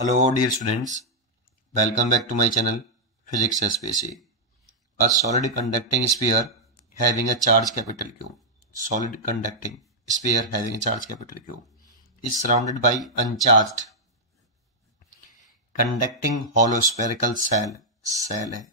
Hello dear students, welcome back to my channel Physics SPC. A solid conducting sphere having a charge capital Q. Solid conducting sphere having a charge capital Q is surrounded by uncharged conducting hollow spherical cell है.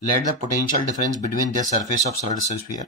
Let the potential difference between the surface of solid sphere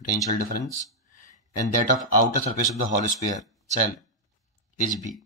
potential difference and that of outer surface of the hollow sphere cell is B.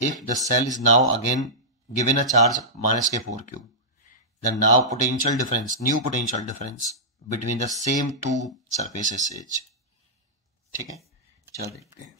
If the cell is now again given a charge minus K4Q, the now potential difference, new potential difference between the same two surfaces is. ठीक है, चलो देखते हैं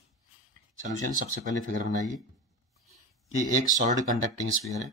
solution. सबसे पहले figure बनाइए कि एक सॉलिड कंडक्टिंग स्फीयर है,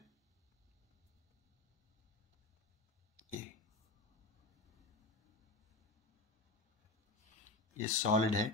ये सॉलिड है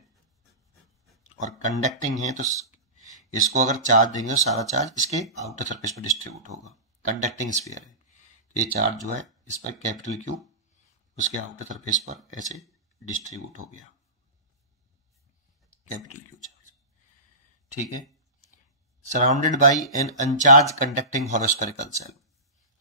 और कंडक्टिंग है, तो इसको अगर चार्ज देंगे तो सारा चार्ज इसके आउटर सरफेस पर डिस्ट्रीब्यूट होगा. कंडक्टिंग स्फीयर है तो ये चार्ज जो है इस पर कैपिटल क्यू उसके आउटर सरफेस पर ऐसे डिस्ट्रीब्यूट हो गया, कैपिटल क्यू चार्ज. ठीक है, surrounded by an uncharge conducting hollow spherical shell,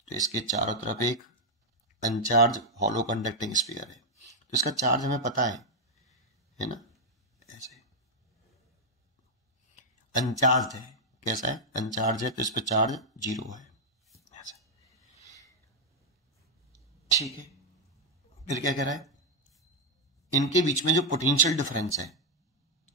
तो इसके चारों तरफ एक अनचार्ज हॉलो कंडक्टिंग स्फीयर है. तो इसका चार्ज हमें पता है ना, ऐसे अनचार्ज है. कैसा है? अनचार्ज है, तो इस पर चार्ज 0 है ऐसा. ठीक है, फिर क्या कह रहा है, इनके बीच में जो पोटेंशियल डिफरेंस है,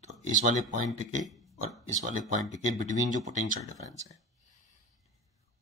तो इस वाले पॉइंट के और इस वाले पॉइंट के बिटवीन जो पोटेंशियल डिफरेंस है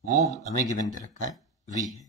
वो हमें गिवन दे रखा है V है.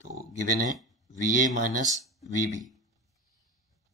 तो गिवन है VA माइनस VB,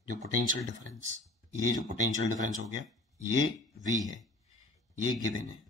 जो पोटेंशियल डिफरेंस, ये जो पोटेंशियल डिफरेंस हो गया ये V है, ये गिवन है.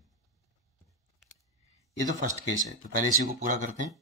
ये तो फर्स्ट केस है, तो पहले इसी को पूरा करते हैं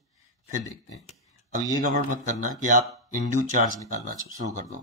फिर देखते हैं. अब ये गड़बड़ मत करना कि आप इंड्यूस चार्ज निकालना शुरू कर दो.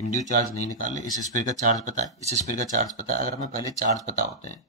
इंड्यूस चार्ज नहीं निकाले. इस स्फीयर का चार्ज पता है, इस स्फीयर का चार्ज पता है. अगर हमें पहले चार्ज पता होते हैं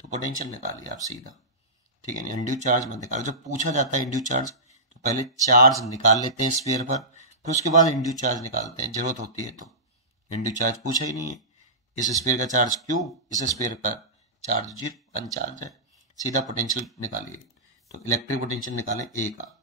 तो पोटेंशियल निकालिए आप सीधा. ठीक है, इंड्यूस चार्ज मत निकालो. जब पूछा जाता है इंड्यूस चार्ज तो पहले चार्ज निकाल लेते हैं स्फीयर पर, फिर उसके बाद इंड्यूस चार्ज निकालते हैं जरूरत होती है. तो इंड्यूस चार्ज पूछा ही नहीं है. इस स्फीयर का चार्ज क्यू, इस स्फीयर का चार्ज 0, अनचार्ज है. सीधा पोटेंशियल निकालिए. तो इलेक्ट्रिक पोटेंशियल निकालें ए का,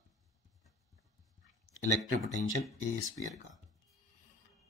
इलेक्ट्रिक पोटेंशियल ए स्फीयर का,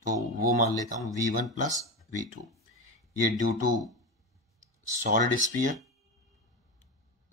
तो वो मान लेता हूं V1 प्लस V2. ये due to solid sphere,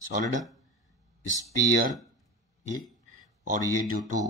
solid sphere ये, और ये due to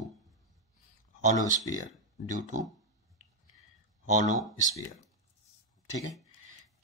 hollow sphere, due to hollow sphere. ठीक है,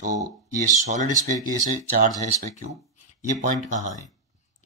तो ये सॉलिड स्फीयर की ऐसे चार्ज है इस पे क्यू. ये पॉइंट कहाँ है?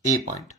ए पॉइंट.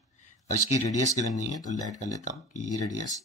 और इसकी रेडियस गिवन नहीं है तो लेट कर लेता हूं कि ये रेडियस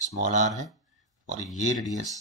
स्मॉल r है और ये रेडियस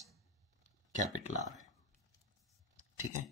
कैपिटल R है. ठीक है,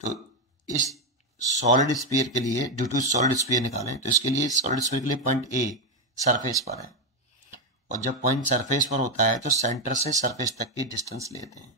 तो इस सॉलिड स्फीयर के लिए ड्यू टू सॉलिड स्फीयर निकालें, तो इसके लिए सॉलिड स्फीयर के लिए पॉइंट ए सरफेस पर है, और जब पॉइंट सरफेस पर होता है तो सेंटर से सरफेस तक की डिस्टेंस लेते हैं.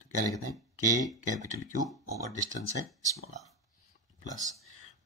तो क्या लिखते हैं? K capital Q over distance है small r plus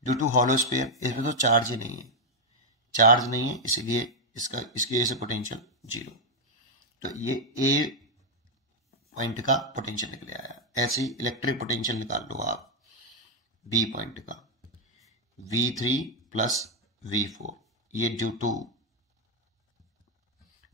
due to hollow sphere. इसमें तो चार्ज ही नहीं है, चार्ज नहीं है, इसीलिए इसकी वजह से पोटेंशियल 0. तो ये ए पॉइंट का पोटेंशियल निकले आया. ऐसे ही इलेक्ट्रिक पोटेंशियल निकाल लो आप बी पॉइंट का, V3 प्लस V4, ये due to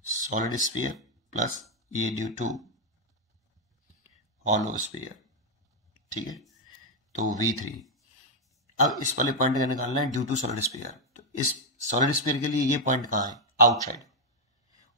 solid sphere plus ये ड्यू टू हॉलो स्फीयर. ठीक है, तो V3. अब इस वाले पॉइंट का निकालना है ड्यू टू सॉलिड स्फीयर. तो इस सॉलिड स्फीयर के लिए ये पॉइंट कहाँ है? आउटसाइड,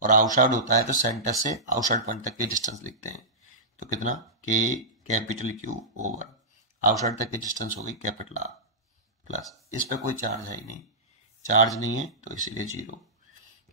और आउटसाइड होता है तो सेंटर से आउटसाइड पॉइंट तक की डिस्टेंस लिखते हैं. तो कितना? के कैपिटल क्यू ओवर आउटसाइड तक की डिस्टेंस होगी कैपिटल R प्लस, इस पर कोई चार्ज है ही नहीं, चार्ज नहीं है तो इसीलिए 0.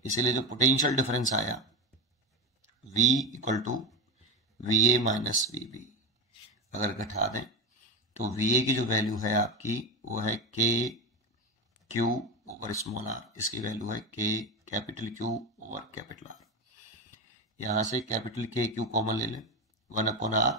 इसीलिए जो पोटेंशियल डिफरेंस आया V equal to VA minus VB, अगर घटा दें तो VA की जो वैल्यू है आपकी वो है के क्यू ओवर स्मॉल r, इसकी वैल्यू है के capital Q over capital R. यहां से कैपिटल के क्यू कॉमन ले लें, 1 upon r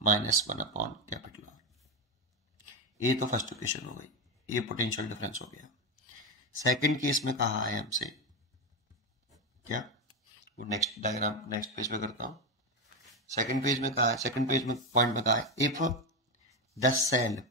minus 1 upon capital R. ये तो फर्स्ट इक्वेशन हो गई, ये पोटेंशियल डिफरेंस हो गया. सेकंड केस में कहा है हमसे क्या, वो नेक्स्ट डायग्राम नेक्स्ट पेज पे करता हूं. सेकंड पेज में कहा है, सेकंड पेज में पॉइंट में कहा है इफ द सेल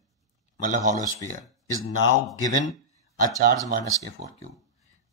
मतलब hollow sphere is now given a charge minus k4q.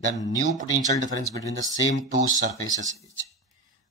The new potential difference between the same two surfaces is.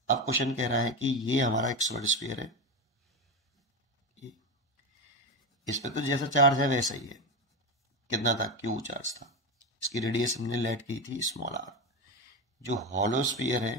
अब क्वेश्चन कह रहा है कि ये हमारा एक सॉलिड स्फीयर है, इस पे तो जैसा चार्ज है वैसा ही है, कितना था, क्यू चार्ज था, इसकी रेडियस हमने लेट की थी स्मॉल आर। जो हॉलो स्फीयर है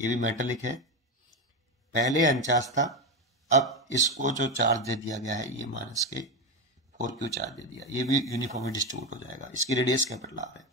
ये भी मेटेलिक है, पहले अनचार्ज था, अब इसको जो चार्ज दे दिया गया है ये माइनस के 4q चार्ज दे दिया, ये भी यूनिफॉर्मली डिस्ट्रीब्यूट हो जाएगा, इसकी रेडियस कैपिटल आर है।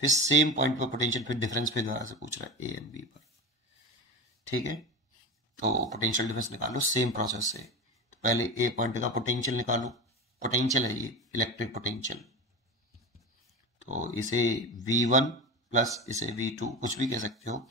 फिर सेम पॉइंट पर पोटेंशियल फिर डिफरेंस पे द्वारा से पूछ रहा है ए एंड बी पर, ठीक है। तो पोटेंशियल डिफरेंस निकालो सेम प्रोसेस से, तो पहले ए पॉइंट का पोटेंशियल निकालो, पोटेंशियल है ये इलेक्ट्रिक पोटेंशियल, तो इसे V1 प्लस इसे V2 कुछ भी कह सकते हो,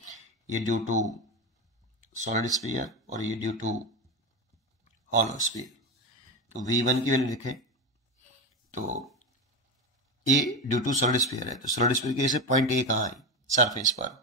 ये ड्यू टू सॉलिड स्फीयर और ये ड्यू टू हॉलो स्फीयर। तो V1 की वैल्यू लिखे, तो ए ड्यू टू सॉलिड स्फीयर है, तो सॉलिड स्फीयर के जैसे पॉइंट ए कहाँ है, सरफेस पर,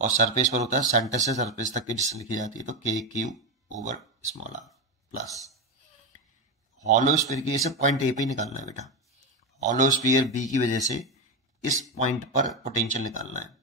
और सरफेस पर होता है सेंटर से सरफेस तक की डिस्टेंस लिखी जाती है, तो K Q over small R plus hollow sphere की जैसे पॉइंट ए पे ही निकालना है बेटा, हॉलो स्फीयर बी की वजह से इस पॉइंट पर पोटेंशियल निकालना है।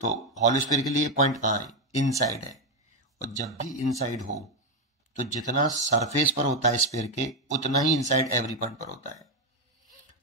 तो हॉलो स्फीयर के लिए पॉइंट कहाँ है, इनसाइड है, और जब भी इनसाइड हो तो जितना सरफेस पर होता है स्फीयर के उतना ही इनसाइड एवरी पॉइंट पर होता है।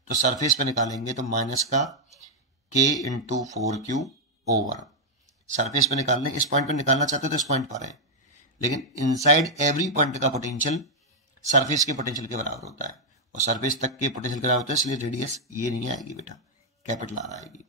तो सरफेस पे निकालेंगे तो माइनस का k into 4q over, surface पे निकालने, इस पॉइंट पे निकालना चाहते हो तो इस पॉइंट पर है, लेकिन इनसाइड एवरी पॉइंट का पोटेंशियल सरफेस के पोटेंशियल के बराबर होता है, और सरफेस तक के पोटेंशियल के बराबर होता है, इसलिए रेडियस ये नहीं आएगी बेटा, कैपिटल आर आएगी,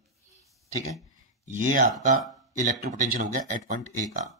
ठीक है। ये आपका इलेक्ट्रिक पोटेंशियल हो गया एट पॉइंट ए का।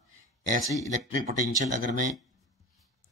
ऐसे ही इलेक्ट्रिक पोटेंशियल अगर मैं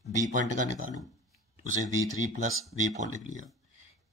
बी पॉइंट का निकालूं तो उसे V3 प्लस V4 लिख लिया,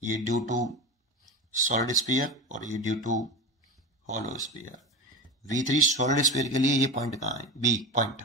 ये ड्यू टू सॉलिड स्फीयर और ये due to hollow sphere. V3 solid sphere के लिए ये पॉइंट कहाँ है, बी पॉइंट,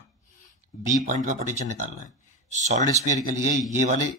बी पॉइंट पर पोटेंशियल निकालना है। सॉलिड स्फीयर के लिए ये वाले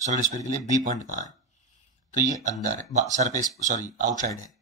सॉलिड स्फीयर के लिए बी पॉइंट कहाँ है, तो ये अंदर है, सरफेस सॉरी आउटसाइड है,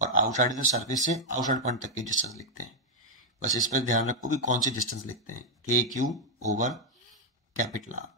और आउटसाइड तो सरफेस से आउटसाइड पॉइंट तक की डिस्टेंस लिखते हैं, बस इस पर ध्यान रखो कि कौन सी डिस्टेंस लिखते हैं, के क्यू ओवर कैपिटल आर,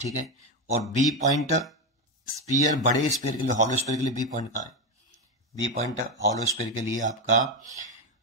ठीक है। और बी पॉइंट स्फीयर, बड़े स्फीयर के लिए, हॉलो स्फीयर के लिए बी पॉइंट कहाँ है, बी पॉइंट हॉलो स्फीयर के लिए आपका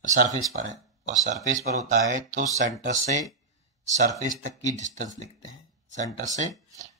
सरफेस पर है, और सरफेस पर होता है तो सेंटर से सरफेस तक की डिस्टेंस लिखते हैं, सेंटर से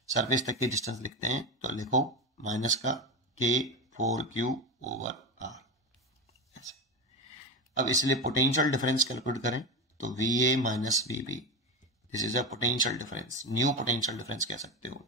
सरफेस तक की डिस्टेंस लिखते हैं, तो लिखो माइनस का k4q ओवर r ऐसे। अब इसलिए पोटेंशियल डिफरेंस कैलकुलेट करें तो VA minus VB, this is a potential difference, new potential difference कह सकते हो,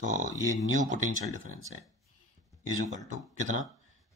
तो ये न्यू पोटेंशियल डिफरेंस है, इज इक्वल टू कितना,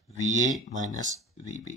VA minus VB,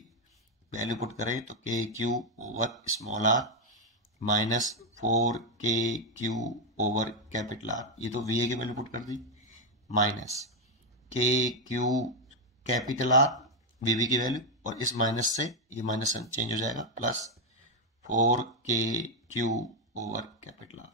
value put करें तो KQ over small r minus 4KQ over capital R, ये तो VA की वैल्यू पुट कर दी, minus KQ capital R VB की वैल्यू, और इस माइनस से ये माइनस चेंज हो जाएगा, plus 4KQ over capital R,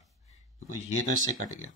देखो ये तो इससे कट गया,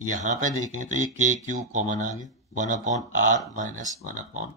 यहाँ पे देखें तो ये KQ कॉमन आ गया, 1/R माइनस 1/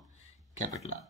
कैपिटल R,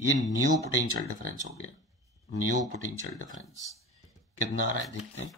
ये न्यू पोटेंशियल डिफरेंस हो गया, न्यू पोटेंशियल डिफरेंस कितना आ रहा है देखते हैं,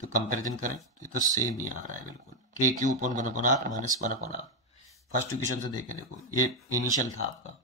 तो कंपैरिजन करें तो ये तो सेम ही आ रहा है बिल्कुल, KQ upon 1/R minus 1/R, first equation से देखें, देखो ये इनिशियल था आपका,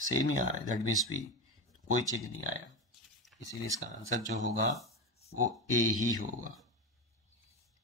सेम ही आ रहा है, दैट मीन्स भी कोई चेंज नहीं आया, इसीलिए इसका आंसर जो होगा वो ए ही होगा,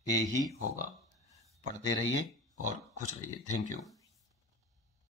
ए ही होगा। पढ़ते रहिए और खुश रहिए, थैंक यू।